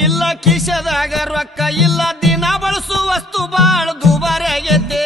ಇಲ್ಲ ಕಿಶದಾಗ ರೊಕ್ಕ ಇಲ್ಲ ದಿನ ಬಳಸು ವಸ್ತು ಬಾಳ ದುಬಾರಿ ಆಗೈತೆ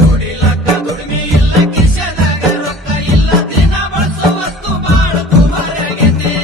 ದುಡಿಲಕ್ಕ ದುಡಿಮೆ ಇಲ್ಲ ಕಿಶದಾಗ ರೊಕ್ಕ ಇಲ್ಲ ದಿನ ಬಳಸು ವಸ್ತು ಬಾಳ ದುಬಾರಿ ಆಗೈತೆ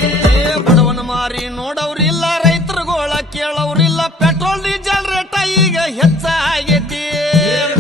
ಬಡವನ ಮಾರಿ ನೋಡವ್ರಿಲ್ಲ ರೈತರುಗೋಳ ಕೇಳವ್ರಿಲ್ಲ ಪೆಟ್ರೋಲ್ ಡೀಸೆಲ್ ರೇಟ ಈಗ ಹೆಚ್ಚಾಗೈತಿ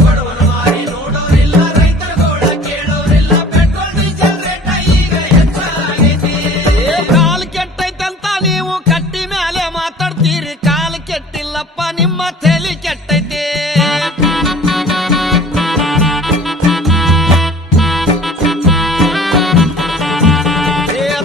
ಬಡವನ ಮಾರಿ ನೋಡವ್ರಿಲ್ಲ ರೈತರುಗೋಳ ಕೇಳವ್ರಿಲ್ಲ ಪೆಟ್ರೋಲ್ ಡೀಸೆಲ್ ರೇಟ ಈಗ ಹೆಚ್ಚಾಗೈತಿ ಕಾಲ್ ಕೆಟ್ಟೈತಂತ ನೀವು ಕಟ್ಟಿ ಮೇಲೆ ಮಾತಾಡ್ತೀರಿ ಕಾಲ್ ಕೆಟ್ಟಿಲ್ಲಪ್ಪ ನಿಮ್ಮ ತಲೆ ಕೆಟ್ಟೈತಿ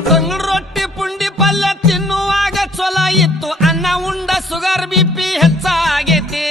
ತಂಗಡ ರೊಟ್ಟಿ ಪುಂಡಿ ಪಲ್ಯ ತಿನ್ನುವಾಗ ಚೊಲ ಇತ್ತು ಅನ್ನ ಉಂಡ ಸುಗರ್ ಬಿಪಿ ಹೆಚ್ಚಾಗೈತಿ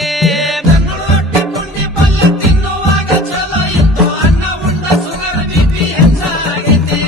ತಂಗಡ ರೊಟ್ಟಿ ಪುಂಡಿ ಪಲ್ಯ ತಿನ್ನುವಾಗ ಚೊಲ ಇತ್ತು ಅನ್ನ ಉಂಡ ಸುಗರ್ ಬಿಪಿ ಹೆಚ್ಚಾಗೈತಿ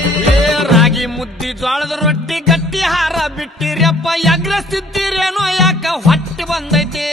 ರಾಗಿ ಮುದ್ದಿ ಜೋಳದ ರೊಟ್ಟಿ ಗಟ್ಟಿ ಹಾರ ಬಿಟ್ಟಿರಪ್ಪ ಎಗ್ರಸ್ತಿದ್ದೀರೇನೋ ಯಾಕ ಹೊಟ್ಟೆ ಬಂದೈತಿ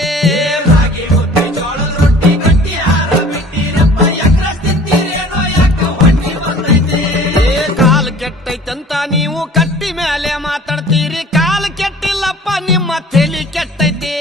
ರಾಗಿ ಮುದ್ದಿ ಜೋಳದ ರೊಟ್ಟಿ ಗಟ್ಟಿ ಹಾರ ಬಿಟ್ಟಿರಪ್ಪ ಎಗ್ರಸ್ತಿದ್ದೀರೇನೋ ಯಾಕ ಹೊಟ್ಟೆ ಬಂದೈತಿ ಕಾಲ್ ಕೆಟ್ಟೈತಂತ ನೀವು ಕಟ್ಟಿ ಮೇಲೆ ಮಾತಾಡ್ತೀರಿ ಕಾಲ್ ಕೆಟ್ಟಿಲ್ಲಪ್ಪ ನಿಮ್ಮ ತಲೆ ಕೆಟ್ಟೈತಿ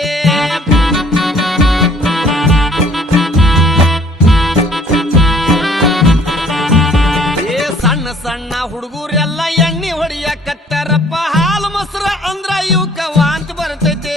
ಸಣ್ಣ ಸಣ್ಣ ಹುಡುಗರೆಲ್ಲ ಎಣ್ಣೆ ಹೊಡಿಯಕತ್ತಾರಪ್ಪ ಹಾಲು ಮೊಸರ ಅಂದ್ರ ಇವಕ್ಕ ವಾಂತಿ ಬರ್ತೈತಿ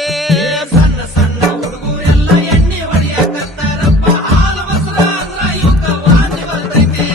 ಸಣ್ಣ ಸಣ್ಣ ಹುಡುಗರೆಲ್ಲ ಎಣ್ಣೆ ಹೊಡಿಯಕತ್ತಾರಪ್ಪ ಹಾಲು ಮೊಸರ ಅಂದ್ರ ಇವಕ್ಕ ವಾಂತಿ ಬರ್ತೈತಿ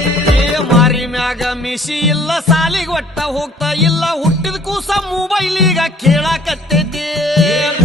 ಮಾರಿ ಮ್ಯಾಗ ಮಿಸಿ ಇಲ್ಲ ಸಾಲಿಗೆ ಒಟ್ಟ ಹೋಗ್ತಾ ಇಲ್ಲ ಹುಟ್ಟಿದ ಕೂಸ ಮೊಬೈಲ್ ಈಗ ಕೇಳಾಕತ್ತೈತಿ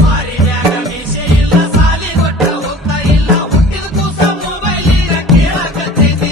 ಮಾರಿ ಮ್ಯಾಗ ಮಿಸಿ ಇಲ್ಲ ಸಾಲಿಗೆ ಒಟ್ಟ ಹೋಗ್ತಾ ಇಲ್ಲ ಹುಟ್ಟಿದ ಕೂಸ ಮೊಬೈಲ್ ಈಗ ಕೇಳಾಕತ್ತೈತಿ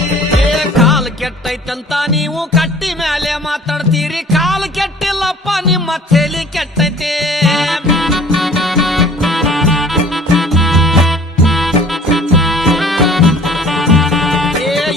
ಕಾಲ್ ಕೆಟ್ಟೈತಂತ ನೀವು ಕಟ್ಟಿ ಮೇಲೆ ಮಾತಾಡ್ತೀರಿ ಕಾಲ್ ಕೆಟ್ಟಿಲ್ಲಪ್ಪ ನಿಮ್ಮ ತಲೆ ಕೆಟ್ಟೈತಿ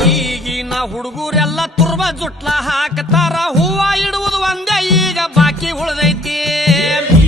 ಈಗಿನ ಹುಡುಗರೆಲ್ಲ ತುರ್ಬ ಜುಟ್ಲ ಹಾಕ್ತಾರ ಹೂವ ಇಡುವುದು ಒಂದೇ ಈಗ ಬಾಕಿ ಉಳಿದೈತಿ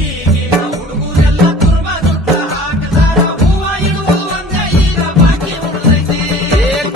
ಈಗಿನ ಹುಡುಗರೆಲ್ಲ ತುರ್ಬ ಜುಟ್ಲ ಹಾಕ್ತಾರ ಹೂವ ಇಡುವುದು ಒಂದೇ ಈಗ ಬಾಕಿ ಉಳಿದೈತಿ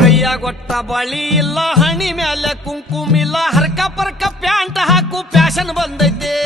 ಕೈಯಾಗೊಟ್ಟ ಬಳಿ ಇಲ್ಲ ಹಣಿ ಮೇಲೆ ಕುಂಕುಮಿಲ್ಲ ಹರ್ಕ ಪರ್ಕ ಪ್ಯಾಂಟ್ ಹಾಕು ಫ್ಯಾಷನ್ ಬಂದೈತಿ